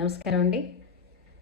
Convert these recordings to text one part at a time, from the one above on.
నమస్కారం అండి.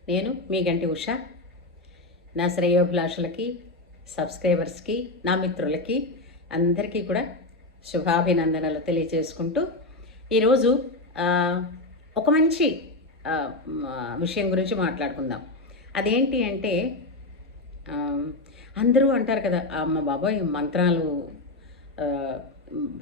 నేను మీ గంటి ఉష. నా శ్రేయోభిలాషులకి, సబ్స్క్రైబర్స్కి, నా మిత్రులకి అందరికీ కూడా శుభాభినందనలు తెలియజేసుకుంటూ ఈరోజు ఒక మంచి విషయం గురించి మాట్లాడుకుందాం. అదేంటి అంటే అందరూ అంటారు కదా, అమ్మ బాబోయ్ మంత్రాలు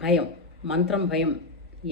భయం, మంత్రం భయం,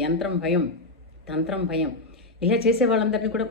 యంత్రం భయం, తంత్రం భయం, ఇలా చేసే వాళ్ళందరినీ కూడా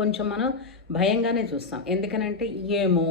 కొంచెం మనం భయంగానే చూస్తాం. ఎందుకనంటే ఏమో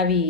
అవి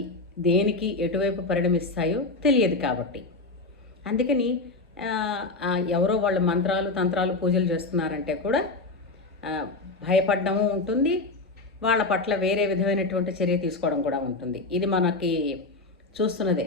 దేనికి ఎటువైపు పరిణమిస్తాయో తెలియదు కాబట్టి. అందుకని ఎవరో వాళ్ళు మంత్రాలు తంత్రాలు పూజలు చేస్తున్నారంటే కూడా భయపడడము ఉంటుంది, వాళ్ళ పట్ల వేరే విధమైనటువంటి చర్య తీసుకోవడం కూడా ఉంటుంది. ఇది మనకి చూస్తున్నదే.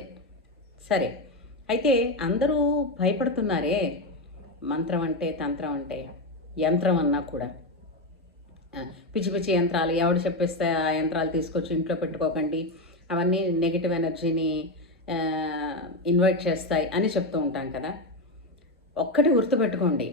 సరే, అయితే అందరూ భయపడుతున్నారే మంత్రం అంటే, తంత్రం అంటే, యంత్రం అన్నా కూడా. పిచ్చి పిచ్చి యంత్రాలు ఎవడు చెప్పేస్తే ఆ యంత్రాలు తీసుకొచ్చి ఇంట్లో పెట్టుకోకండి, అవన్నీ నెగిటివ్ ఎనర్జీని ఇన్వైట్ చేస్తాయి అని చెప్తూ ఉంటాం కదా. ఒక్కటి గుర్తుపెట్టుకోండి,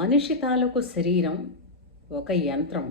మనిషి తాలూకు శరీరం ఒక యంత్రం,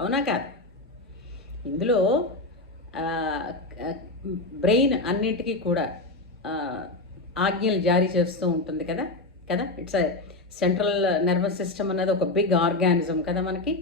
అవునా కాదు? ఇందులో బ్రెయిన్ అన్నింటికీ కూడా ఆజ్ఞలు జారీ చేస్తూ ఉంటుంది కదా. ఇట్స్ సెంట్రల్ నర్వస్ సిస్టమ్ అన్నది ఒక బిగ్ ఆర్గానిజం కదా మనకి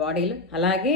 బాడీలో. అలాగే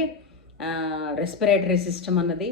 రెస్పిరేటరీ సిస్టమ్ అన్నది,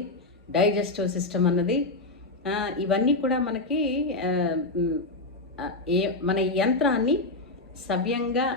డైజెస్టివ్ సిస్టమ్ అన్నది, ఇవన్నీ కూడా మనకి మన యంత్రాన్ని సవ్యంగా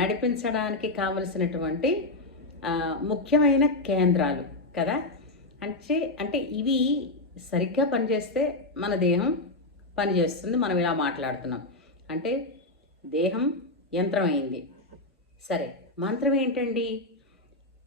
నడిపించడానికి కావలసినటువంటి ముఖ్యమైన కేంద్రాలు కదా. అంటే ఇవి సరిగ్గా పనిచేస్తే మన దేహం పనిచేస్తుంది. మనం ఇలా మాట్లాడుతున్నాం అంటే దేహం యంత్రమైంది. సరే, మంత్రం ఏంటండి?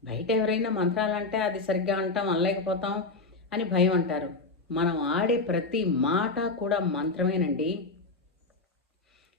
బయట ఎవరైనా మంత్రాలు అంటే అది సరిగ్గా అంటాం, అనలేకపోతాం అని భయం అంటారు. మనం ఆడే ప్రతి మాట కూడా మంత్రమేనండి.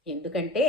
ఎందుకంటే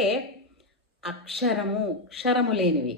అక్షరము లేనివి.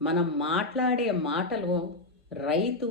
మనం మాట్లాడే మాటలు రైతు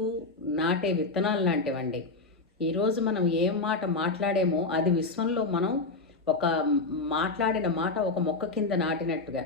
నాటే విత్తనాలు లాంటివండి. ఈరోజు మనం ఏం మాట మాట్లాడేమో అది విశ్వంలో మనం ఒక మాట్లాడిన మాట ఒక మొక్క కింద నాటినట్టుగా.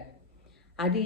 అది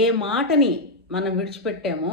ఏ మాటని మనం విడిచిపెట్టామో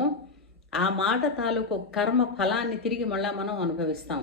ఆ మాట తాలూకు కర్మ ఫలాన్ని తిరిగి మళ్ళీ మనం అనుభవిస్తాం.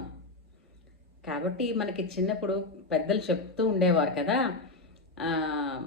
కాబట్టి మనకి చిన్నప్పుడు పెద్దలు చెప్తూ ఉండేవారు కదా,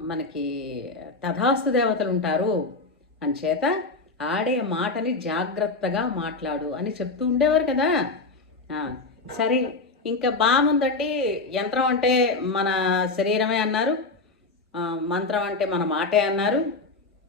మనకి తథాస్తు దేవతలు ఉంటారు అంచేత ఆడే మాటని జాగ్రత్తగా మాట్లాడు అని చెప్తూ ఉండేవారు కదా. సరే, ఇంకా బాగుందండి. యంత్రం అంటే మన శరీరమే అన్నారు, మంత్రం అంటే మన మాటే అన్నారు.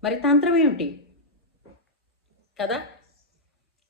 మరి తంత్రం ఏమిటి కదా?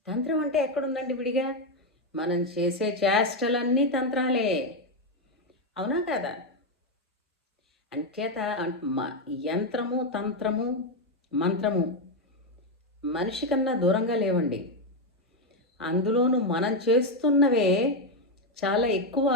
తంత్రం అంటే ఎక్కడుందండి విడిగా? మనం చేసే చేష్టలన్నీ తంత్రాలే, అవునా కదా? అంచేత యంత్రము, తంత్రము, మంత్రము మనిషి కన్నా దూరంగా లేవండి. అందులోనూ మనం చేస్తున్నవే చాలా ఎక్కువ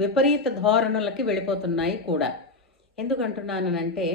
విపరీత ధోరణులకి వెళ్ళిపోతున్నాయి కూడా. ఎందుకంటున్నానంటే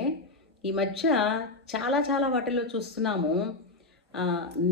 ఈ మధ్య చాలా వాటిల్లో చూస్తున్నాము,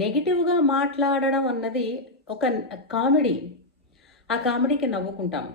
నెగిటివ్గా మాట్లాడడం అన్నది ఒక కామెడీ. ఆ కామెడీకి నవ్వుకుంటాం,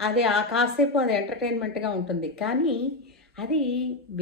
అది కాసేపు అది ఎంటర్టైన్మెంట్గా ఉంటుంది. కానీ అది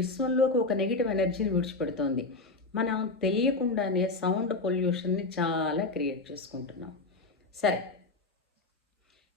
విశ్వంలోకి ఒక నెగిటివ్ ఎనర్జీని విడిచిపెడుతోంది. మనం తెలియకుండానే సౌండ్ పొల్యూషన్ని చాలా క్రియేట్ చేసుకుంటున్నాం. సరే,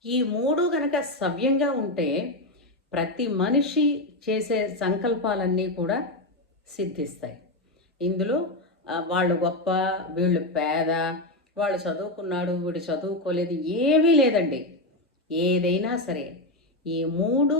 ఈ మూడు గనక సవ్యంగా ఉంటే ప్రతి మనిషి చేసే సంకల్పాలన్నీ కూడా సిద్ధిస్తాయి. ఇందులో వాళ్ళు గొప్ప, వీళ్ళు పేద, వాళ్ళు చదువుకున్నాడు, వీడు చదువుకోలేదు, ఏమీ లేదండి. ఏదైనా సరే ఈ మూడు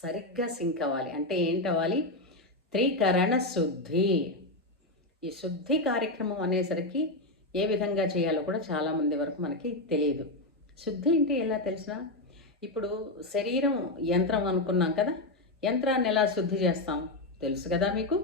సరిగ్గా సింక్ అవ్వాలి. అంటే ఏంటవ్వాలి? త్రికరణ శుద్ధి. ఈ శుద్ధి కార్యక్రమం అనేసరికి ఏ విధంగా చేయాలో కూడా చాలామంది వరకు మనకి తెలియదు. శుద్ధి అంటే ఎలా తెలిసినా, ఇప్పుడు శరీరం యంత్రం అనుకున్నాం కదా, యంత్రాన్ని ఎలా శుద్ధి చేస్తాం తెలుసు కదా మీకు.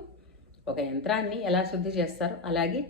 ఒక యంత్రాన్ని ఎలా శుద్ధి చేస్తారు, అలాగే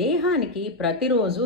దేహానికి ప్రతిరోజు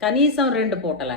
కనీసం 2 పూటల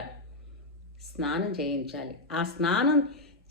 స్నానం చేయించాలి. ఆ స్నానం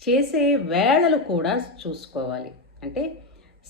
చేసే వేళలు కూడా చూసుకోవాలి. అంటే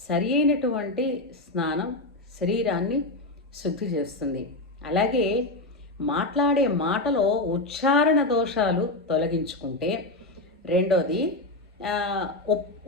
సరి అయినటువంటి స్నానం శరీరాన్ని శుద్ధి చేస్తుంది. అలాగే మాట్లాడే మాటలో ఉచ్చారణ దోషాలు తొలగించుకుంటే, రెండోది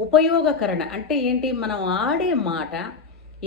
ఉపయోగకరణ అంటే ఏంటి, మనం ఆడే మాట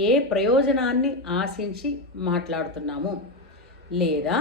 ఏ ప్రయోజనాన్ని ఆశించి మాట్లాడుతున్నాము, లేదా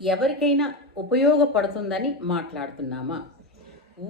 ఎవరికైనా ఉపయోగపడుతుందని మాట్లాడుతున్నామా.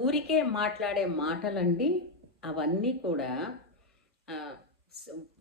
ఊరికే మాట్లాడే మాటలండి అవన్నీ కూడా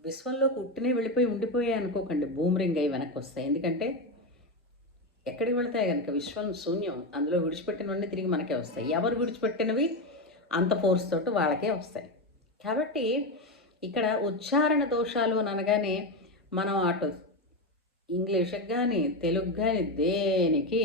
విశ్వంలోకి ఉట్టినే వెళ్ళిపోయి ఉండిపోయాయి అనుకోకండి, బూమరింగ్ అయి వెనక్కి వస్తాయి. ఎందుకంటే ఎక్కడికి వెళ్తాయి కనుక విశ్వం శూన్యం, అందులో విడిచిపెట్టినవన్నీ తిరిగి మనకే వస్తాయి. ఎవరు విడిచిపెట్టినవి అంత ఫోర్స్ తోటి వాళ్ళకే వస్తాయి. కాబట్టి ఇక్కడ ఉచ్చారణ దోషాలు అని అనగానే మనం అటు ఇంగ్లీష్కి కానీ తెలుగు కానీ దేనికి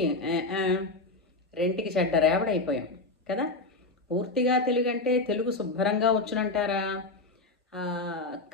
రెంటికి చెడ్డ రేవడైపోయాం కదా. పూర్తిగా తెలుగు అంటే తెలుగు శుభ్రంగా వచ్చునంటారా?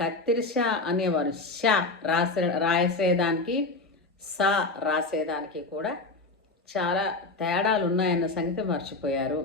కత్తిరిష అనేవారు, ష రాసేదానికి స రాసేదానికి కూడా చాలా తేడాలు ఉన్నాయన్న సంగతి మర్చిపోయారు.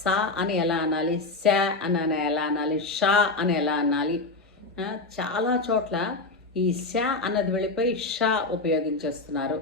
స అని ఎలా అనాలి, శ అని ఎలా అనాలి, ష అని ఎలా అనాలి. చాలా చోట్ల ఈ శ అన్నది వెళ్ళిపోయి ష ఉపయోగించేస్తున్నారు.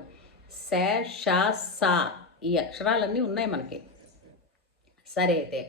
శ ష స ఈ అక్షరాలన్నీ ఉన్నాయి మనకి. సరే, అయితే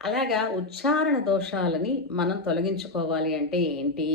అలాగా ఉచ్చారణ దోషాలని మనం తొలగించుకోవాలి అంటే ఏంటి,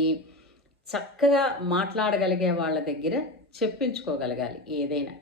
చక్కగా మాట్లాడగలిగే వాళ్ళ దగ్గర చెప్పించుకోగలగాలి ఏదైనా.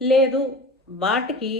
లేదు, వాటికి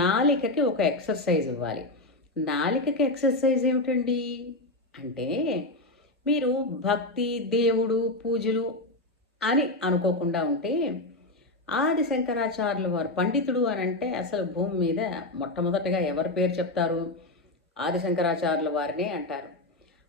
నాలికకి ఒక ఎక్సర్సైజ్ ఇవ్వాలి. నాలికకి ఎక్సర్సైజ్ ఏమిటండి అంటే, మీరు భక్తి, దేవుడు, పూజలు అని అనుకోకుండా ఉంటే, ఆది శంకరాచార్యుల వారు పండితుడు అని అంటే అసలు భూమి మీద మొట్టమొదటిగా ఎవరి పేరు చెప్తారు? ఆది శంకరాచార్యుల వారినే అంటారు.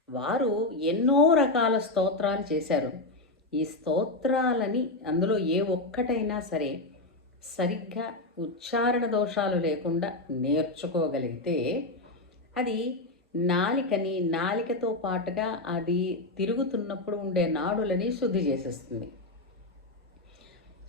వారు ఎన్నో రకాల స్తోత్రాలు చేశారు. ఈ స్తోత్రాలని అందులో ఏ ఒక్కటైనా సరే సరిగ్గా ఉచ్చారణ దోషాలు లేకుండా నేర్చుకోగలిగితే అది నాలికతో పాటుగా అది తిరుగుతున్నప్పుడు ఉండే నాడులని శుద్ధి చేసేస్తుంది.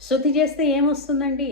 శుద్ధి చేస్తే ఏమొస్తుందండి?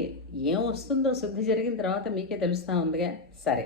ఏమొస్తుందో శుద్ధి జరిగిన తర్వాత మీకే తెలుస్తూ ఉందిగా. సరే,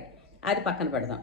అది పక్కన పెడదాం.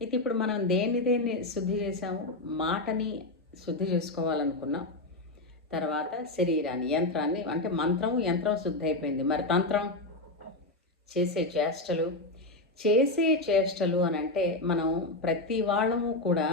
అయితే ఇప్పుడు మనం దేన్ని శుద్ధి చేసాము? మాటని శుద్ధి చేసుకోవాలనుకున్నాం. తర్వాత శరీరాన్ని, యంత్రాన్ని, అంటే మంత్రం యంత్రం శుద్ధి అయిపోయింది. మరి తంత్రం, చేసే చేష్టలు అని అంటే మనం ప్రతి వాళ్ళము కూడా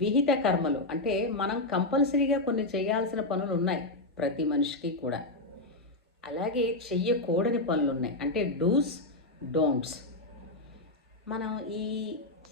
విహిత కర్మలు, అంటే మనం కంపల్సరీగా కొన్ని చేయాల్సిన పనులు ఉన్నాయి ప్రతి మనిషికి కూడా. అలాగే చెయ్యకూడని పనులు ఉన్నాయి, అంటే డూస్ డోంట్స్. మనం ఈ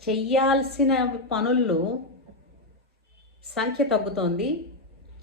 చెయ్యాల్సిన పనుల్లో సంఖ్య తగ్గుతోంది,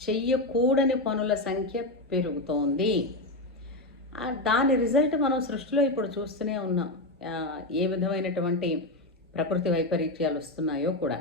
చెయ్యకూడని పనుల సంఖ్య పెరుగుతోంది. దాని రిజల్ట్ మనం సృష్టిలో ఇప్పుడు చూస్తూనే ఉన్నాం. ఏ విధమైనటువంటి ప్రకృతి వైపరీత్యాలు వస్తున్నాయో కూడా.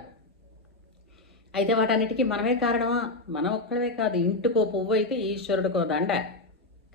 అయితే వాటన్నిటికీ మనమే కారణమా? మనం ఒక్కడమే కాదు. ఇంటికో పువ్వు అయితే ఈశ్వరుడికో దండ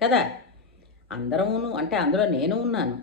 కదా. అందరమును, అంటే అందులో నేను ఉన్నాను.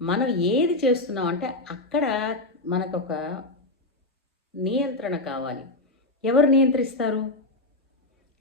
మనం ఏది చేస్తున్నాం అంటే అక్కడ మనకొక నియంత్రణ కావాలి. ఎవరు నియంత్రిస్తారు?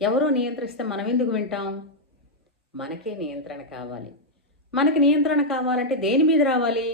ఎవరు నియంత్రిస్తే మనం ఎందుకు వింటాం? మనకే నియంత్రణ కావాలి. మనకి నియంత్రణ కావాలంటే దేని మీద రావాలి?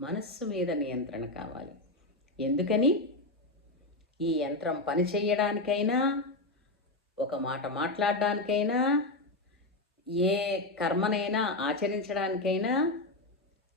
మనస్సు మీద నియంత్రణ కావాలి. ఎందుకని? ఈ యంత్రం పని చేయడానికైనా, ఒక మాట మాట్లాడడానికైనా, ఏ కర్మనైనా ఆచరించడానికైనా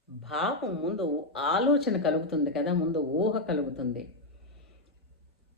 భావం ముందు ఆలోచన కలుగుతుంది కదా, ముందు ఊహ కలుగుతుంది.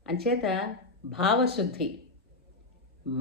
అంచేత భావశుద్ధి,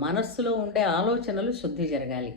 మనస్సులో ఉండే ఆలోచనలు శుద్ధి జరగాలి.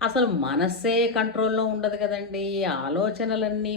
అసలు మనస్సే కంట్రోల్లో ఉండదు కదండి. ఆలోచనలన్నీ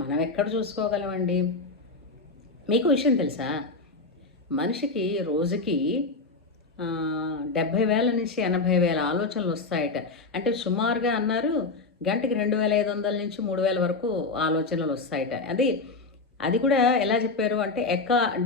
మనం ఎక్కడ చూసుకోగలమండి? మీకు విషయం తెలుసా? మనిషికి రోజుకి 70,000 నుంచి 80,000 ఆలోచనలు వస్తాయట. అంటే సుమారుగా అన్నారు గంటకి 2,500 నుంచి 3,000 వరకు ఆలోచనలు వస్తాయట. అది కూడా ఎలా చెప్పారు అంటే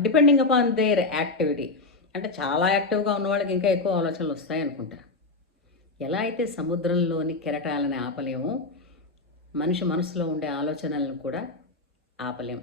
డిపెండింగ్ అపాన్ దేర్ యాక్టివిటీ. అంటే చాలా యాక్టివ్గా ఉన్న వాళ్ళకి ఇంకా ఎక్కువ ఆలోచనలు వస్తాయి అనుకుంటా. ఎలా అయితే సముద్రంలోని కెరటాలను ఆపలేము, మనిషి మనసులో ఉండే ఆలోచనలను కూడా ఆపలేం.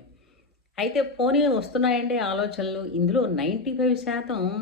అయితే పోనీ వస్తున్నాయండి ఆలోచనలు. ఇందులో 95%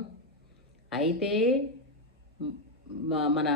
అయితే మన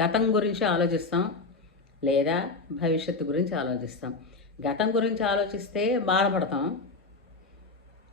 గతం గురించి ఆలోచిస్తాం, లేదా భవిష్యత్తు గురించి ఆలోచిస్తాం. గతం గురించి ఆలోచిస్తే బాధపడతాం,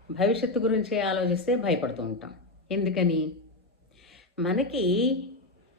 భవిష్యత్తు గురించి ఆలోచిస్తే భయపడుతూ ఉంటాం. ఎందుకని? మనకి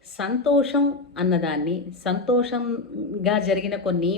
సంతోషం అన్నదాన్ని, సంతోషంగా జరిగిన కొన్ని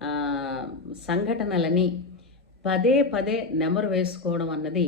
ఆ, సంఘటనలని పదే పదే నెమరు వేసుకోవడం అన్నది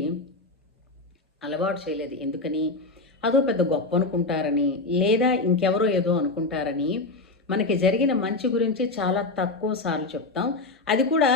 అలవాటు చేయలేదు. ఎందుకని? అదో పెద్ద గొప్ప అనుకుంటారని, లేదా ఇంకెవరో ఏదో అనుకుంటారని మనకి జరిగిన మంచి గురించి చాలా తక్కువ సార్లు చెప్తాం. అది కూడా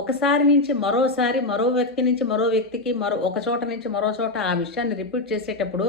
ఒకసారి నుంచి మరోసారి, మరో వ్యక్తి నుంచి మరో వ్యక్తికి, ఒక చోట నుంచి మరో చోట ఆ విషయాన్ని రిపీట్ చేసేటప్పుడు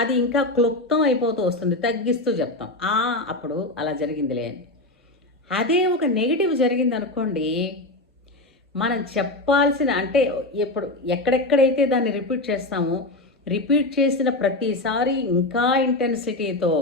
అది ఇంకా క్లుప్తం అయిపోతూ వస్తుంది. తగ్గిస్తూ చెప్తాం. అప్పుడు అలా జరిగిందిలే అని. అదే ఒక నెగిటివ్ జరిగిందనుకోండి, మనం చెప్పాల్సిన అంటే ఇప్పుడు ఎక్కడెక్కడైతే దాన్ని రిపీట్ చేస్తామో, రిపీట్ చేసిన ప్రతిసారి ఇంకా ఇంటెన్సిటీతో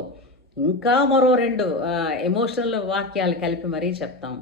ఇంకా మరో 2 ఎమోషనల్ వాక్యాలు కలిపి మరీ చెప్తాం.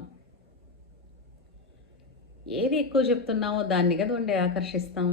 ఏది ఎక్కువ చెప్తున్నామో దాన్ని కదండి ఆకర్షిస్తాం.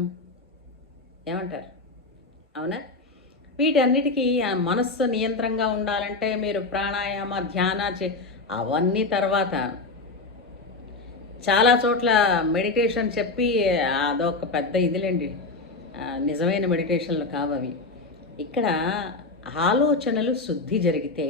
ఏమంటారు? అవునా? వీటన్నిటికీ మనస్సు నియంత్రణగా ఉండాలంటే మీరు ప్రాణాయామ, ధ్యాన అవన్నీ తర్వాత చాలా చోట్ల మెడిటేషన్ చెప్పి అదొక పెద్ద ఇదిలేండి. నిజమైన మెడిటేషన్లు కావవి. ఇక్కడ ఆలోచనలు శుద్ధి జరిగితే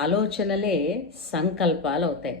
ఆలోచనలే సంకల్పాలు అవుతాయి.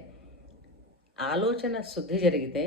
ఆలోచన శుద్ధి జరిగితే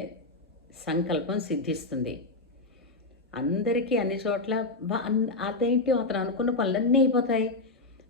సంకల్పం సిద్ధిస్తుంది. అందరికీ అన్ని చోట్ల అదేంటి అతను అనుకున్న పనులన్నీ అయిపోతాయి,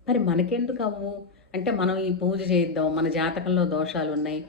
మరి మనకెందుకు అవ్వు అంటే మనం ఈ పూజ చేద్దాం, మన జాతకంలో దోషాలు ఉన్నాయి,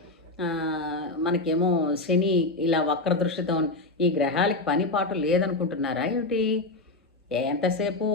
మనకేమో శని ఇలా వక్ర దృష్టితో ఈ గ్రహాలకి పని పాటు లేదనుకుంటున్నారా ఏమిటి? ఎంతసేపు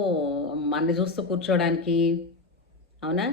మనని చూస్తూ కూర్చోడానికి? అవునా?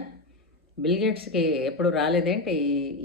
బిల్గేట్స్కి ఎప్పుడు రాలేదేంటి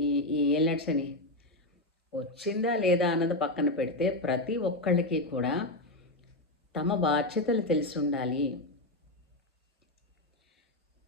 ఈ ఈ ఏలినట్స్ అని? వచ్చిందా లేదా అన్నది పక్కన పెడితే ప్రతి ఒక్కళ్ళకి కూడా తమ బాధ్యతలు తెలిసి ఉండాలి.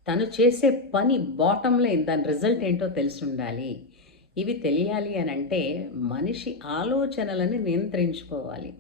తను చేసే పని బాటమ్ లైన్ దాని రిజల్ట్ ఏంటో తెలిసి ఉండాలి. ఇవి తెలియాలి అని అంటే మనిషి ఆలోచనలని నియంత్రించుకోవాలి.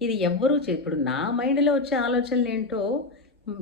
ఇది ఎవ్వరూ ఇప్పుడు నా మైండ్లో వచ్చే ఆలోచనలు ఏంటో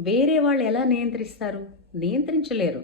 వేరే వాళ్ళు ఎలా నియంత్రిస్తారు? నియంత్రించలేరు.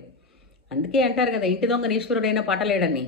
అందుకే అంటారు కదా, ఇంటి దొంగ ఈశ్వరుడైనా పట్టలేడని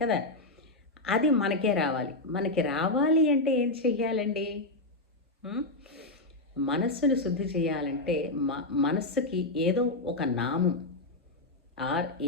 కదా. అది మనకే రావాలి. మనకి రావాలి అంటే ఏం చెయ్యాలండి? మనస్సును శుద్ధి చేయాలంటే మనస్సుకి ఏదో ఒక నామం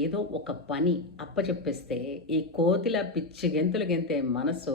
ఏదో ఒక పని అప్పచెప్పేస్తే ఈ కోతిల పిచ్చి గెంతులు గెంతే మనసు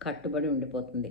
కట్టుబడి ఉండిపోతుంది.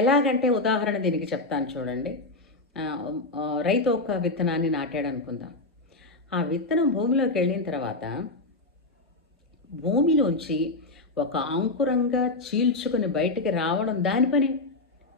ఎలాగంటే ఉదాహరణ దీనికి చెప్తాను చూడండి. రైతు ఒక విత్తనాన్ని నాటాడు అనుకుందాం. ఆ విత్తనం భూమిలోకి వెళ్ళిన తర్వాత భూమిలోంచి ఒక అంకురంగా చీల్చుకుని బయటికి రావడం దాని పని.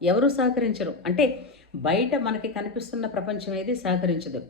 ఎవరు సహకరించరు. అంటే బయట మనకి కనిపిస్తున్న ప్రపంచం ఏది సహకరించదు.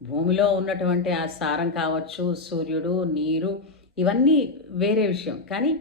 భూమిలో ఉన్నటువంటి ఆ సారం కావచ్చు, సూర్యుడు, నీరు, ఇవన్నీ వేరే విషయం. కానీ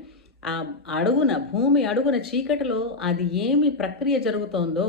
ఆ భూమి అడుగున చీకటిలో అది ఏమి ప్రక్రియ జరుగుతోందో,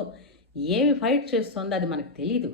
ఏమి ఫైట్ చేస్తోందో అది మనకు తెలీదు.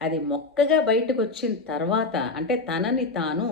అది మొక్కగా బయటకు వచ్చిన తర్వాత, అంటే తనని తాను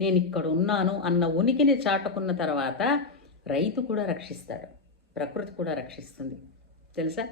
నేను ఇక్కడ ఉన్నాను అన్న ఉనికిని చాటుకున్న తర్వాత రైతు కూడా రక్షిస్తాడు, ప్రకృతి కూడా రక్షిస్తుంది. తెలుసా?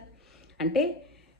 అంటే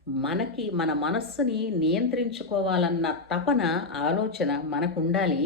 మనకి మన మనస్సుని నియంత్రించుకోవాలన్న తపన, ఆలోచన మనకు ఉండాలి.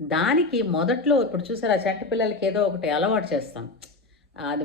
దానికి మొదట్లో ఇప్పుడు చూసారా, చంటి పిల్లలకి ఏదో ఒకటి అలవాటు చేస్తాం. అది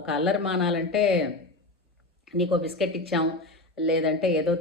ఒక అల్లరి మానాలంటే నీకు బిస్కెట్ ఇచ్చాం, లేదంటే ఏదో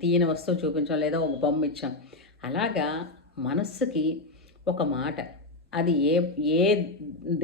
తీయని వస్తువు చూపించాం, లేదా ఒక బొమ్మ ఇచ్చాం. అలాగా మనస్సుకి ఒక మాట, అది ఏ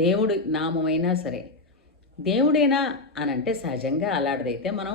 దేవుడి నామమైనా సరే, దేవుడేనా అని అంటే సహజంగా అలాంటిదైతే మనం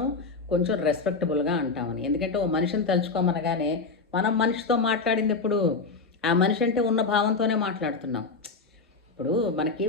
కొంచెం రెస్పెక్టబుల్గా అంటామని. ఎందుకంటే ఓ మనిషిని తలుచుకోమనగానే మనం మనిషితో మాట్లాడింది ఎప్పుడు ఆ మనిషి అంటే ఉన్న భావంతోనే మాట్లాడుతున్నాం. ఇప్పుడు మనకి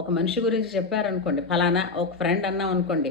ఒక మనిషి గురించి చెప్పారనుకోండి, ఫలానా ఒక ఫ్రెండ్ అన్నాం అనుకోండి,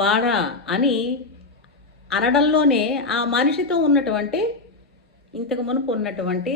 వాడా అని అనడంలోనే ఆ మనిషితో ఉన్నటువంటి ఇంతకు మునుపు ఉన్నటువంటి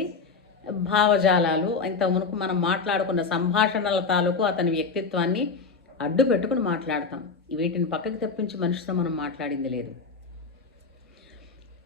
భావజాలాలు, ఇంతకు మునుపు మనం మాట్లాడుకున్న సంభాషణల తాలూకు అతని వ్యక్తిత్వాన్ని అడ్డు పెట్టుకుని మాట్లాడతాం. వీటిని పక్కకి తెప్పించి మనిషితో మనం మాట్లాడింది లేదు.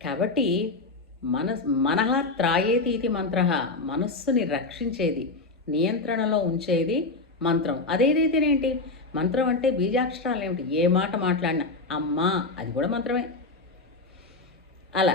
కాబట్టి మనః త్రాయేతి ఇది మంత్ర, మనస్సుని రక్షించేది, నియంత్రణలో ఉంచేది మంత్రం. అదేదైతేనేంటి మంత్రం అంటే బీజాక్షరాలు ఏమిటి? ఏ మాట మాట్లాడినా అమ్మా అది కూడా మంత్రమే. అలా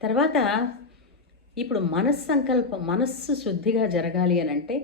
తర్వాత ఇప్పుడు మనస్సంకల్పం, మనస్సు శుద్ధిగా జరగాలి అని అంటే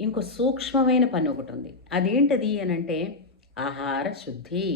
ఇంకో సూక్ష్మమైన పని ఒకటి ఉంది. అదేంటది అని అంటే ఆహార శుద్ధి.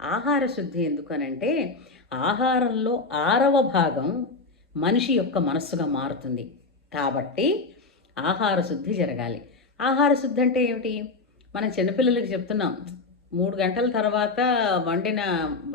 ఆహార శుద్ధి ఎందుకనంటే ఆహారంలో 6వ భాగం మనిషి యొక్క మనస్సుగా మారుతుంది. కాబట్టి ఆహార శుద్ధి జరగాలి. ఆహార శుద్ధి అంటే ఏమిటి? మనం చిన్నపిల్లలకి చెప్తున్నాం. 3 గంటల తర్వాత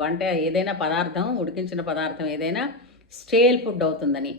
వంట ఏదైనా పదార్థం, ఉడికించిన పదార్థం ఏదైనా స్టేల్ ఫుడ్ అవుతుందని.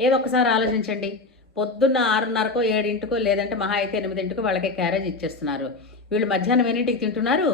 ఏదో ఒకసారి ఆలోచించండి. పొద్దున్న 6:30కో, 7కో లేదంటే మహా అయితే 8కో వాళ్ళకి క్యారేజ్ ఇచ్చేస్తున్నారు. వీళ్ళు మధ్యాహ్నం ఎన్నింటికి తింటున్నారు?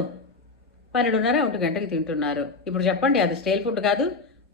12:30, 1 గంటకి తింటున్నారు. ఇప్పుడు చెప్పండి, అది స్టేల్ ఫుడ్ కాదు?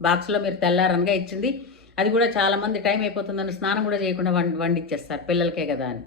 బాక్స్లో మీరు తెల్లారనగా ఇచ్చింది, అది కూడా చాలామంది టైం అయిపోతుందని స్నానం కూడా చేయకుండా వండిచ్చేస్తారు పిల్లలకే కదా అని.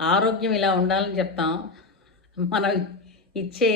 ఆరోగ్యం ఇలా ఉండాలని చెప్తాం, మనం ఇచ్చే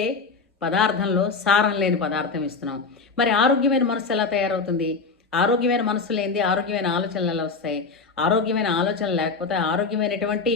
పదార్థంలో సారం లేని పదార్థం ఇస్తున్నాం. మరి ఆరోగ్యమైన మనసు ఎలా తయారవుతుంది? ఆరోగ్యమైన మనసు లేనిది ఆరోగ్యమైన ఆలోచనలు ఎలా వస్తాయి? ఆరోగ్యమైన ఆలోచనలు లేకపోతే ఆరోగ్యమైనటువంటి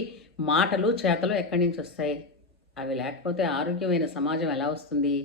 మాటలు, చేతలు ఎక్కడి నుంచి వస్తాయి? అవి లేకపోతే ఆరోగ్యమైన సమాజం ఎలా వస్తుంది?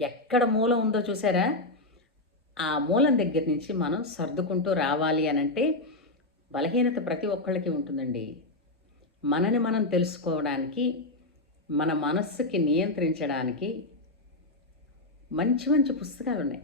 ఎక్కడ మూలం ఉందో చూసారా? ఆ మూలం దగ్గర నుంచి మనం సర్దుకుంటూ రావాలి అనంటే బలహీనత ప్రతి ఒక్కళ్ళకి ఉంటుందండి. మనని మనం తెలుసుకోవడానికి, మన మనస్సుకి నియంత్రించడానికి మంచి మంచి పుస్తకాలు ఉన్నాయి.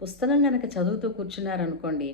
పుస్తకం కనుక చదువుతూ కూర్చున్నారనుకోండి,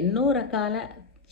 ఎన్నో రకాల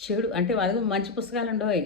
చెడు అంటే అది మంచి పుస్తకాలు ఉండవు.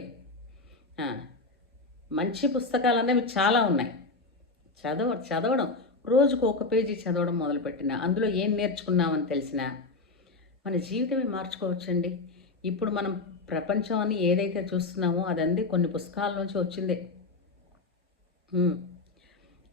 మంచి పుస్తకాలు అనేవి చాలా ఉన్నాయి. చదవడం రోజుకు ఒక పేజీ చదవడం మొదలుపెట్టిన, అందులో ఏం నేర్చుకున్నామని తెలిసినా మన జీవితమే మార్చుకోవచ్చండి. ఇప్పుడు మనం ప్రపంచం అని ఏదైతే చూస్తున్నామో అదంది కొన్ని పుస్తకాల నుంచి వచ్చిందే.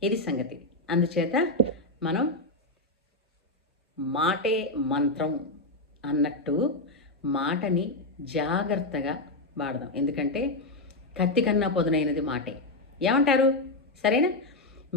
ఇది సంగతి. అందుచేత మనం మాటే మంత్రం అన్నట్టు మాటని జాగ్రత్తగా వాడదాం. ఎందుకంటే కత్తి కన్నా పొదునైనది మాటే. ఏమంటారు? సరేనా?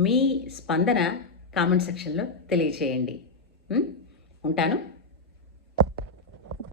మీ స్పందన కామెంట్ సెక్షన్లో తెలియచేయండి. ఉంటాను.